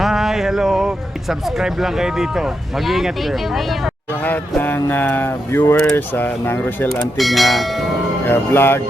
Hi, hello. Subscribe lang kayo dito. Mag-iingat kayo. Lahat ng viewers ng Rochelle Anting vlog,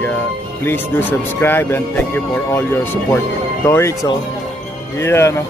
please do subscribe and thank you for all your support. Toits, yeah, no?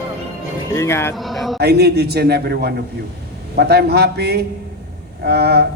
Ingat. I need each and every one of you. But I'm happy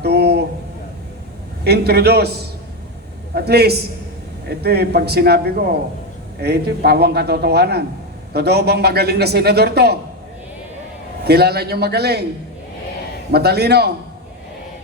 to introduce, at least, ito pag sinabi ko, ito pawang katotohanan. Totoo bang magaling na senador to? Kilala nyo magaling? Matalino?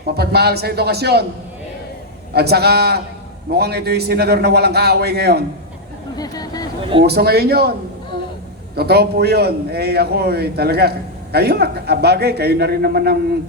Mapagmahal sa edukasyon? At saka, mukhang ito yung senador na walang kaaway ngayon. Uso ngayon yun. Totoo po yun. Ako talaga, kayo bagay, kayo na rin naman ang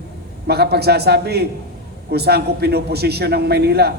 makapagsasabi kung saan ko pinoposisyon ng Maynila.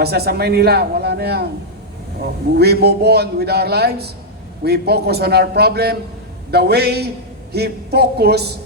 Basta sa Maynila, wala na yan. We move on with our lives. We focus on our problem the way he focused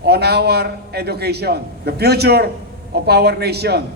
on our education, the future of our nation,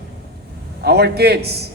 our kids,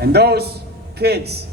and those kids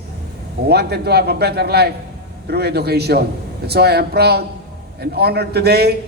who wanted to have a better life through education. That's why I'm proud and honored today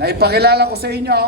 na ipakilala ko sa inyo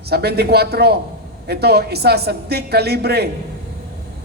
sa 24. Ito, isa sa dik kalibre.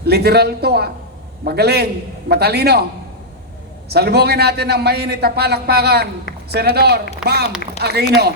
Literal to magaling, matalino. Salubungin natin ng mainit na palakpakan, Senador Bam Aquino.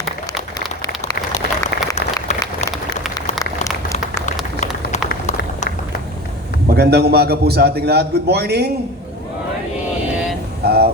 Magandang umaga po sa ating lahat. Good morning! Good morning!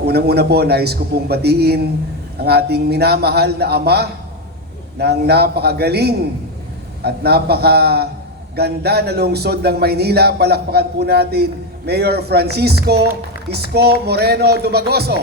Unang-una po, nais ko pong batiin ang ating minamahal na ama ng napakagaling at napakaganda na lungsod ng Maynila. Palakpakan po natin Mayor Francisco Isko Moreno Dumagoso.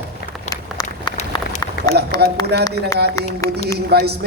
Palakpakan po natin ang ating butihing Vice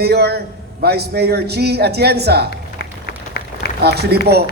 Mayor Chi Atienza. Actually po,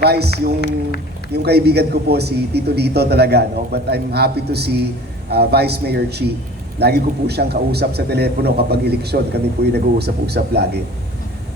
Vice, yung kaibigan ko po si Tito Lito talaga, no? But I'm happy to see Vice Mayor Chi. Lagi ko po siyang kausap sa telepono kapag eleksyon. Kami po yung nag-uusap-usap lagi.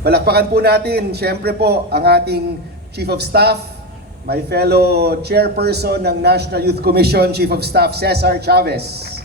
Palakpakan po natin, syempre po, ang ating Chief of Staff, my fellow Chairperson ng National Youth Commission, Chief of Staff Cesar Chavez.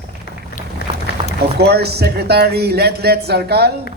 Of course, Secretary Letlet Zarcal,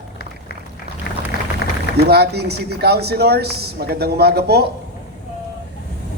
yung ating City Councilors, magandang umaga po.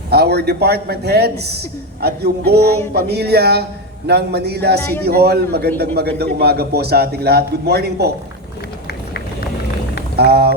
Our department heads at yung buong pamilya ng Manila City Hall, magandang umaga po sa ating lahat. Good morning po.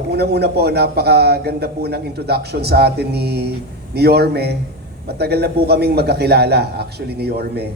Unang-una po, napakaganda po ng introduction sa atin ni Yorme. Matagal na po kaming magkakilala, actually, ni Yorme.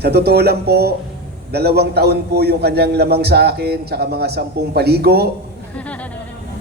Sa totoo lang po, 2 taon po yung kanyang lamang sa akin, tsaka mga 10 paligo.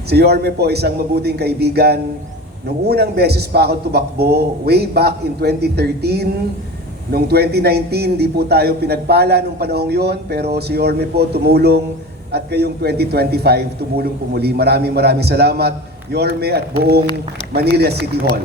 Si Yorme po, isang mabuting kaibigan. Nung unang beses pa ako tumakbo, way back in 2013, nung 2019, di po tayo pinagpala nung panahong yon, pero si Yorme po tumulong at kayong 2025, tumulong po muli. Maraming salamat, Yorme at buong Manila City Hall.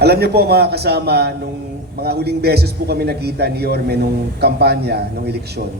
Alam niyo po mga kasama, nung mga huling beses po kami nakita ni Yorme nung kampanya, nung eleksyon.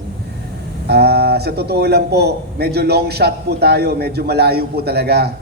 Sa totoo lang po, medyo long shot po tayo, medyo malayo po talaga.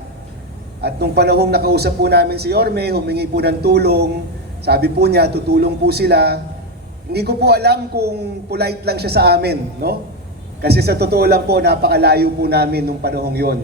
At nung panahong nakausap po namin si Yorme, humingi po ng tulong, sabi po niya, tutulong po sila. Hindi ko po alam kung polite lang siya sa amin, no? Kasi sa totoo lang po, napakalayo po namin nung panahong yon.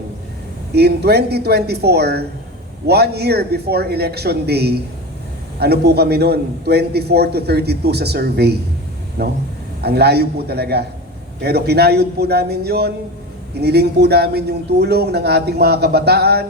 In 2024, 1 year before election day, ano po kami noon? 24 to 32 sa survey, no? Ang layo po talaga. Pero kinayod po namin yon, hiniling po namin yung tulong ng ating mga kabataan,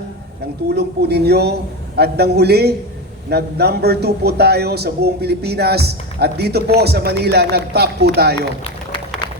ng tulong po ninyo, at ng huli, nag-number 2 po tayo sa buong Pilipinas, at dito po sa Manila, nag-top po tayo.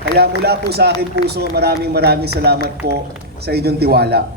Kaya mula po sa aking puso, maraming salamat po sa inyong tiwala.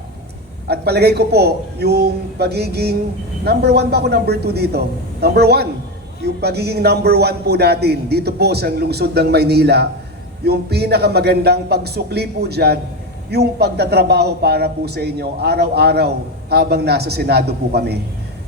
At palagay ko po, yung pagiging, number 1 ba ako number 2 dito? Number 1, yung pagiging number 1 po natin, dito po sa lungsod ng Maynila, yung pinakamagandang pagsukli po dyan, yung pagtatrabaho para po sa inyo, araw-araw, habang nasa Senado po kami.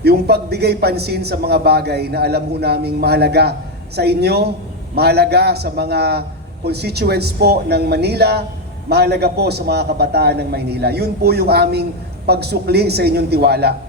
Yung pagbigay pansin sa mga bagay na alam mo naming mahalaga sa inyo, mahalaga sa mga constituents po ng Manila, mahalaga po sa mga kabataan ng Maynila. Yun po yung aming pagsukli sa inyong tiwala.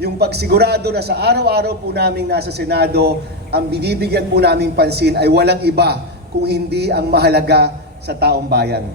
Yung pagsigurado na sa araw-araw po naming nasa Senado, ang binibigyan po naming pansin ay walang iba kung hindi ang mahalaga sa taong bayan.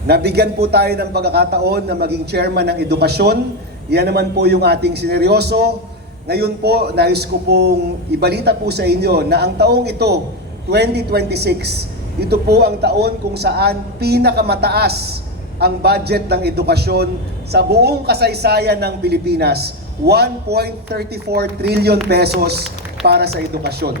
Nabigyan po tayo ng pagkakataon na maging chairman ng edukasyon. Yan naman po yung ating sineryoso. Ngayon po, nais ko pong ibalita po sa inyo na ang taong ito, 2026, ito po ang taon kung saan pinakamataas ang budget ng edukasyon sa buong kasaysayan ng Pilipinas. 1.34 trillion pesos para sa edukasyon.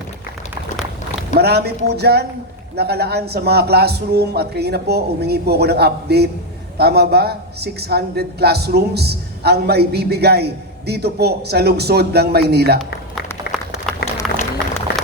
Marami po dyan nakalaan sa mga classroom at kayo na po, humingi po ako ng update. Tama ba? 600 classrooms ang maibibigay dito po sa lungsod ng Maynila.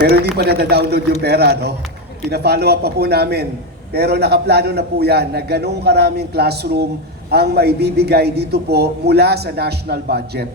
Pero hindi pa nada-download yung pera, no? Pina-follow up pa po namin. Pero nakaplano na po yan na ganong karaming classroom ang maibibigay dito po mula sa national budget.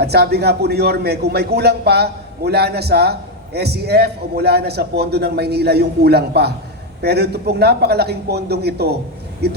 At sabi nga po ni Yorme, kung may kulang pa mula na sa SEF o mula na sa pondo ng Maynila yung kulang pa. Pero ito pong napakalaking pondong ito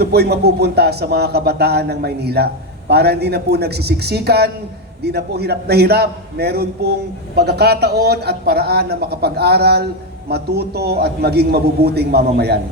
po'y mapupunta sa mga kabataan ng Maynila para hindi na po nagsisiksikan, hindi na po hirap na hirap, meron pong pagkakataon at paraan na makapag-aral, matuto at maging mabubuting mamamayan.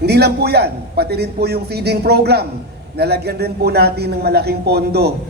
Hindi lang po yan, pati rin po yung feeding program, nalagyan rin po natin ng malaking pondo.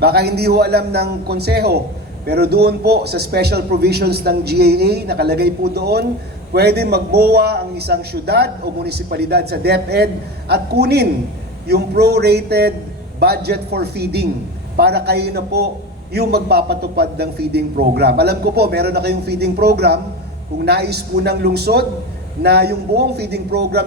Baka hindi ho alam ng konseho, pero doon po sa special provisions ng GAA, nakalagay po doon, pwede mag-MOA ang isang syudad o munisipalidad sa DepEd at kunin yung prorated budget for feeding para kayo na po yung magpapatupad ng feeding program. Alam ko po, meron na kayong feeding program. Kung nais po ng lungsod na yung buong feeding program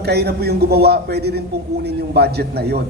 kayo na po yung gumawa, pwede rin pong kunin yung budget na yon.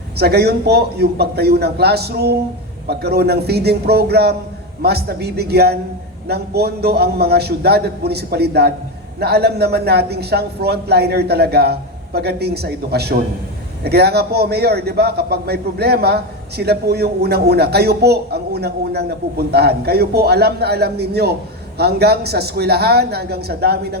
Sa gayon po, yung pagtayo ng classroom, pagkaroon ng feeding program, mas nabibigyan ng pondo ang mga syudad at munisipalidad na alam naman nating siyang frontliner talaga pagdating sa edukasyon. Kaya nga po, Mayor, di ba, kapag may problema, sila po yung unang-una. Kayo po ang unang-unang napupuntahan. Kayo po, alam na alam ninyo, hanggang sa eskwelahan, hanggang sa dami ng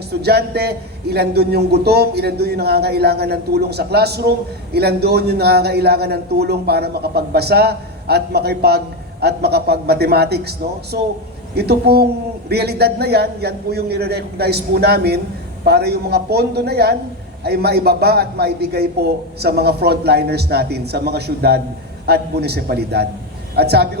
estudyante, ilan doon yung gutom, ilan doon yung nangangailangan ng tulong sa classroom, ilan doon yung nangangailangan ng tulong para makapagbasa at makapag-mathematics, no? So, ito pong realidad na yan po yung nire-recognize po namin para yung mga pondo na yan ay maibaba at maibigay po sa mga frontliners natin, sa mga syudad at munisipalidad. At sabi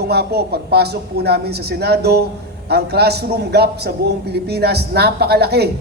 ko nga po, pagpasok po namin sa Senado, ang classroom gap sa buong Pilipinas, napakalaki.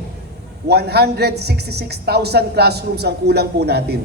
166,000 classrooms ang kulang po natin.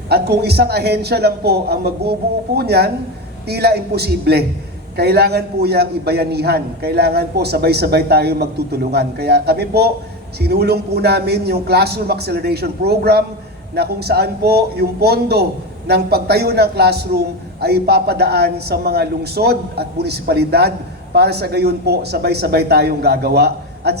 At kung isang ahensya lang po ang magbubuo po niyan, tila imposible. Kailangan po yung ibayanihan. Kailangan po sabay-sabay tayo magtutulungan. Kaya kami po, sinulong po namin yung Classroom Acceleration Program na kung saan po yung pondo ng pagtayo ng classroom ay ipapadaan sa mga lungsod at munisipalidad para sa gayon po sabay-sabay tayong gagawa at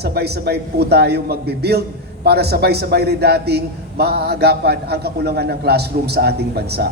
sabay-sabay po tayong magbe-build para sabay-sabay rin dating maaagapan ang kakulangan ng classroom sa ating bansa.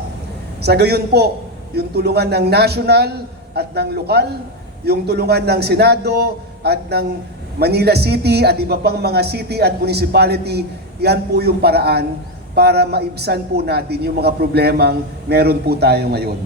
Sa gayon po, yung tulungan ng national at ng lokal, yung tulungan ng Senado at ng Manila City at iba pang mga city at municipality, yan po yung paraan para maibsan po natin yung mga problemang meron po tayo ngayon.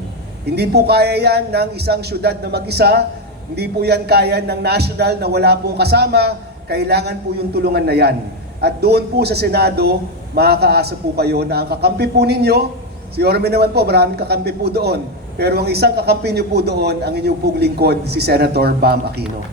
Hindi po kaya yan ng isang syudad na mag-isa, hindi po yan kaya ng national na wala pong kasama, kailangan po yung tulungan na yan. At doon po sa Senado, makakaasa po kayo na ang kakampi po ninyo, si Yorme naman po, maraming kakampi po doon. Pero ang isang kakampi nyo po doon, ang inyong pong lingkod, si Senator Bam Aquino.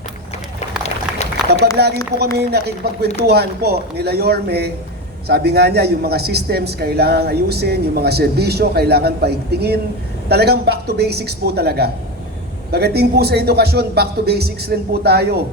Kapag lagi po kami nakikipagkwentuhan po nila Yorme, sabi nga niya, yung mga systems kailangan ayusin, yung mga serbisyo kailangan paigtingin. Talagang back to basics po talaga. Pagdating po sa edukasyon, back to basics rin po tayo.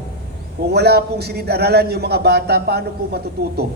Kung wala pong silid-aralan yung mga bata, paano po matututo?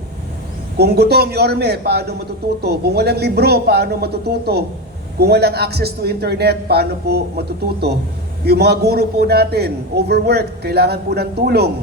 Kung gutom, Yorme, paano matututo? Kung walang libro, paano matututo? Kung walang access to internet, paano po matututo? Yung mga guro po natin, overworked, kailangan po ng tulong.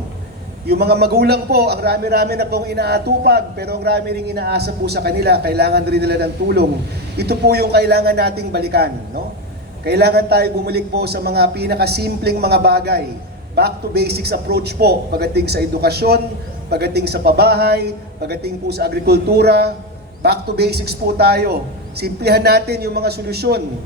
Yung mga magulang po, ang rami-rami na pong inaatupag, pero ang rami ring inaasa po sa kanila, kailangan rin nila ng tulong. Ito po yung kailangan nating balikan, no? Kailangan tayo bumalik po sa mga pinakasimpleng mga bagay. Back to basics approach po, pagdating sa edukasyon, pagdating sa pabahay, pagdating po sa agrikultura. Back to basics po tayo. Simplihan natin yung mga solusyon.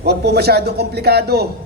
Huwag po masyadong komplikado.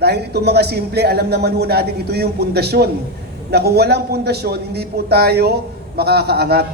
Dahil itong mga simple, alam naman ho natin ito yung pundasyon. Na kung walang pundasyon, hindi po tayo makakaangat.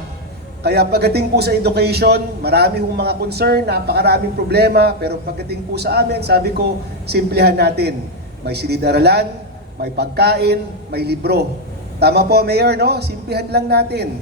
Kaya pagdating po sa education, marami hong mga concern, napakaraming problema, pero pagdating po sa amin, sabi ko, simplihan natin. May silid-aralan, may pagkain, may libro. Tama po, Mayor, no? Simplihan lang natin.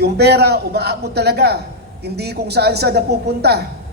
Yung pera, umaabot talaga. Hindi kung saan-saan napupunta.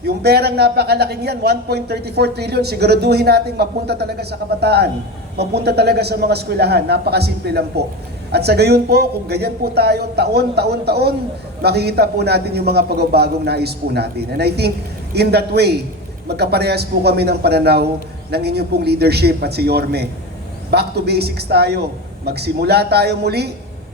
Yung perang napakalaking yan, 1.34 trillion, siguraduhin natin mapunta talaga sa kabataan. Mapunta talaga sa mga eskwelahan. Napakasimple lang po. At sa gayon po, kung ganyan po tayo, taon, makikita po natin yung mga pagbabagong nais po natin. And I think, in that way, magkaparehas po kami ng pananaw ng inyong pong leadership at si Yorme. Back to basics tayo. Magsimula tayo muli.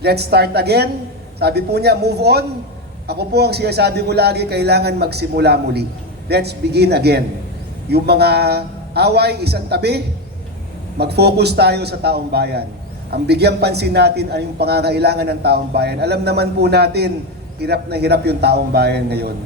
Let's start again. Sabi po niya, move on. Ako po ang sinasabi ko lagi, kailangan magsimula muli. Let's begin again. Yung mga away, isang tabi, mag-focus tayo sa taong bayan. Ang bigyan pansin natin ay yung pangangailangan ng taong bayan. Alam naman po natin, hirap na hirap yung taong bayan ngayon.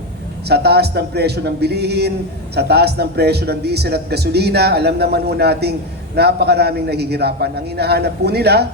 Sa taas ng presyo ng bilihin, sa taas ng presyo ng diesel at gasolina, alam naman po nating napakaraming nahihirapan. Ang hinahanap po nila,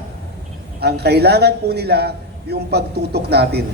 ang kailangan po nila, yung pagtutok natin.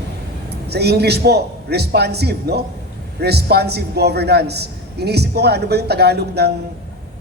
Sa English po, responsive, no? Responsive governance. Inisip ko nga, ano ba yung Tagalog ng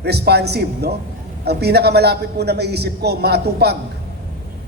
responsive, no? Ang pinakamalapit po na maisip ko, maatupag.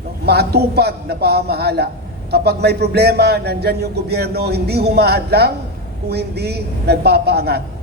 No? Maatupag na pamamahala. Kapag may problema, nandyan yung gobyerno, hindi humahad lang, kung hindi nagpapaangat.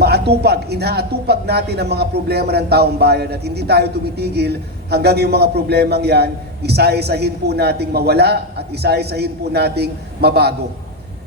Maatupag, inaatupag natin ang mga problema ng taong bayan at hindi tayo tumitigil hanggang yung mga problemang yan, isa-isahin po nating mawala at isa-isahin po nating mabago.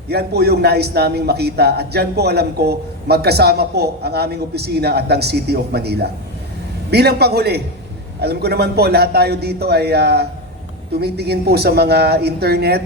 Yan po yung nais naming makita at dyan po alam ko, magkasama po ang aming opisina at ang City of Manila. Bilang panghuli, alam ko naman po lahat tayo dito ay tumitingin po sa mga internet.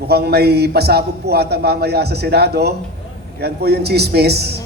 Mukhang may pasabog po ata mamaya sa Senado. Yan po yung chismis.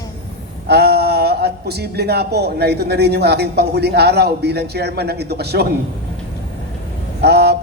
At posible nga po na ito na rin yung aking panghuling araw bilang chairman ng edukasyon.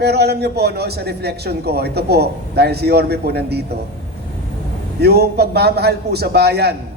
Pero alam niyo po, no, sa reflection ko, ito po, dahil si Yorme po nandito, yung pagmamahal po sa bayan,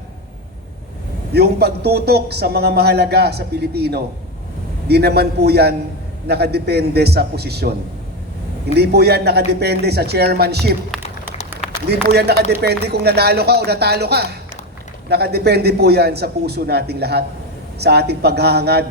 yung pagtutok sa mga mahalaga sa Pilipino, di naman po yan nakadepende sa posisyon. Hindi po yan nakadepende sa chairmanship. Hindi po yan nakadepende kung nanalo ka o natalo ka. Nakadepende po yan sa puso nating lahat, sa ating paghahangad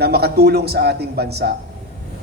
na makatulong sa ating bansa.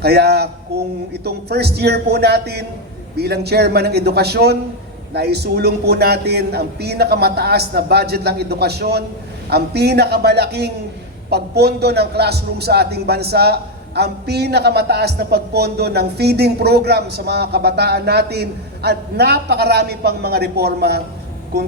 Kaya kung itong first year po natin bilang chairman ng edukasyon, naisulong po natin ang pinakamataas na budget ng edukasyon, ang pinakamalaking pagpondo ng classroom sa ating bansa, ang pinakamataas na pagpondo ng feeding program sa mga kabataan natin, at napakarami pang mga reforma. Kung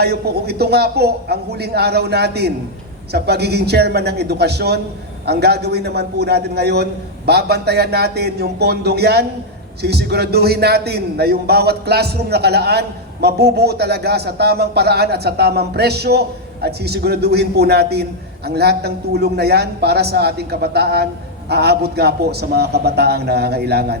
ito nga po ang huling araw natin sa pagiging chairman ng edukasyon, ang gagawin naman po natin ngayon, babantayan natin yung pondong yan, sisiguraduhin natin na yung bawat classroom na kalaan, mabubuo talaga sa tamang paraan at sa tamang presyo, at sisiguraduhin po natin ang lahat ng tulong na yan para sa ating kabataan, aabot nga po sa mga kabataang nangangailangan.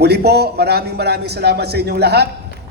Muli po, maraming salamat sa inyong lahat.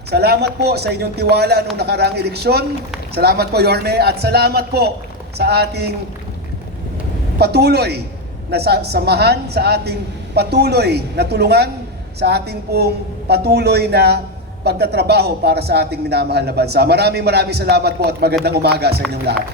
Salamat po sa inyong tiwala noong nakaraang eleksyon. Salamat po, Yorme, at salamat po sa ating patuloy na samahan, sa ating patuloy na tulungan, sa ating pong patuloy na pagtatrabaho para sa ating minamahal na bansa. Maraming salamat po at magandang umaga sa inyong lahat.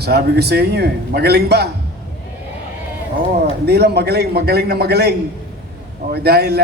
Sabi ko sa inyo magaling ba? Oo, hindi lang magaling na magaling. Oh, dahil,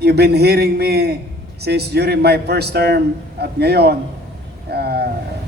you've been hearing me since during my first term at ngayon,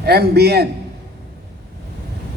MBN,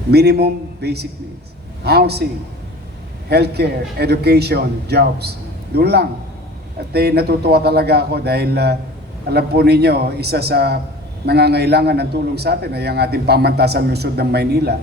minimum basic needs, housing, healthcare, education, jobs. Doon lang. At natutuwa talaga ako dahil alam po ninyo, isa sa nangangailangan ng tulong sa atin ay ang ating pamantasan lungsod ng Maynila.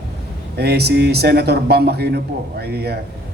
Si Senator Bam Aquino po ay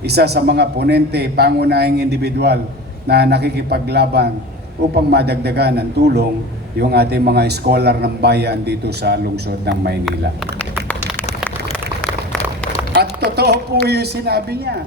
isa sa mga ponente, pangunahing individual na nakikipaglaban upang madagdagan ng tulong yung ating mga scholar ng bayan dito sa lungsod ng Maynila. At totoo po yung sinabi niya.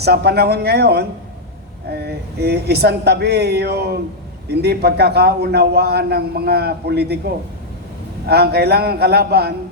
Sa panahon ngayon, isang tabi yung hindi pagkakaunawaan ng mga politiko. Ang kailangan kalaban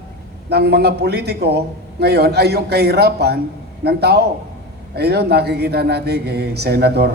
ng mga politiko ngayon ay yung kahirapan ng tao. Ayun, nakikita natin kay Senator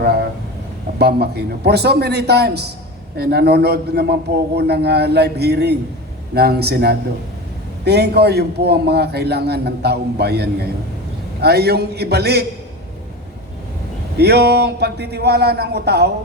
Bam Aquino. For so many times, nanonood naman po ako ng live hearing ng Senado. Tingin ko, yun po ang mga kailangan ng taong bayan ngayon. Ay yung ibalik yung pagtitiwala ng tao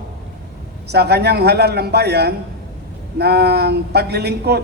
sa kanyang halal ng bayan ng paglilingkod.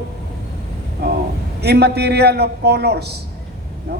Immaterial of colors. No?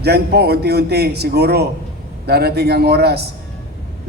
Dyan po, unti-unti, siguro, darating ang oras,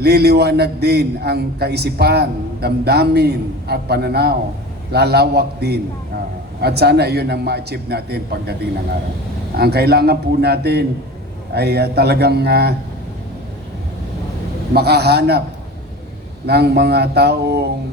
liliwanag din ang kaisipan, damdamin, at pananaw. Lalawak din. At sana yun ang ma-achieve natin pagdating ng araw. Ang kailangan po natin ay talagang makahanap ng mga taong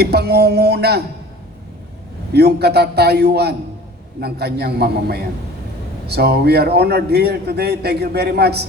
ipangunguna yung katatayuan ng kanyang mamamayan. So we are honored here today. Thank you very much,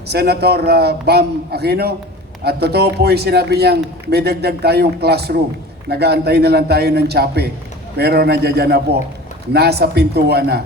Senator Bam Aquino. At totoo po yung sinabi niyang may dagdag tayong classroom. Nag-aantay na lang tayo ng tsape. Pero nandiyan na po. Nasa pintuan na.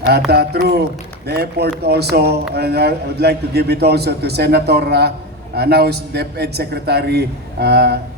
At through the effort also, I would like to give it also to Senator, now is DepEd Secretary,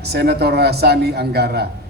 Senator Sani Angara.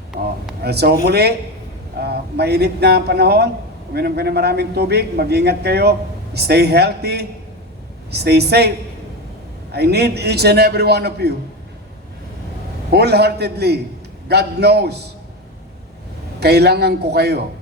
So muli, mainit na ang panahon, uminom ka na maraming tubig, mag-ingat kayo, stay healthy, stay safe. I need each and every one of you, wholeheartedly. God knows, kailangan ko kayo.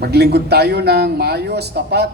Maglingkod tayo ng maayos, tapat,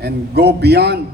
and go beyond,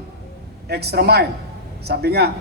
extra mile. Sabi nga,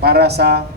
para sa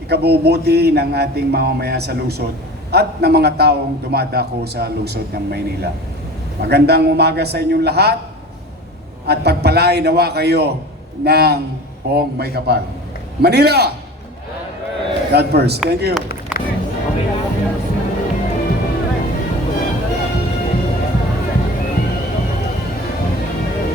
ikabubuti ng ating mamamayan sa lungsod at ng mga taong dumadako sa lungsod ng Maynila. Magandang umaga sa inyong lahat at pagpalain nawa kayo ng buong may kapal. Manila! God first. Thank you.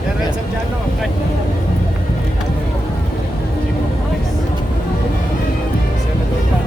General Santiago. Senator pa.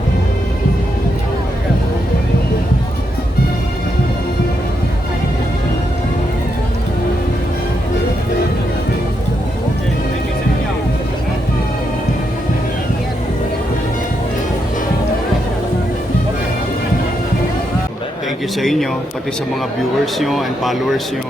Thank you sa inyo, pati sa mga viewers nyo and followers nyo.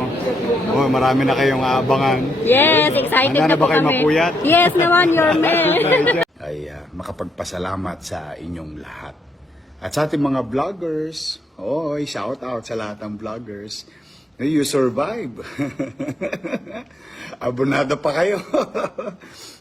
Oh, marami na kayong aabangan. Yes, excited Handa na na po ba kayo kami. mapuyat? Yes naman, your man. Ay makapagpasalamat sa inyong lahat. At sa ating mga vloggers, shout out sa lahat ng vloggers. You survive. Abonado pa kayo.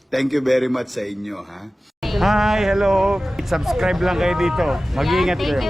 Thank you very much sa inyo, ha? Hi, hello. Subscribe lang kayo dito. Mag-iingat kayo.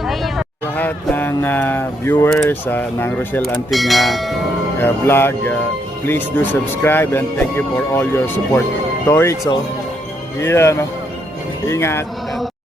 Lahat ng viewers ng Rochelle Anting vlog, please do subscribe and thank you for all your support. Toy, so, ingat.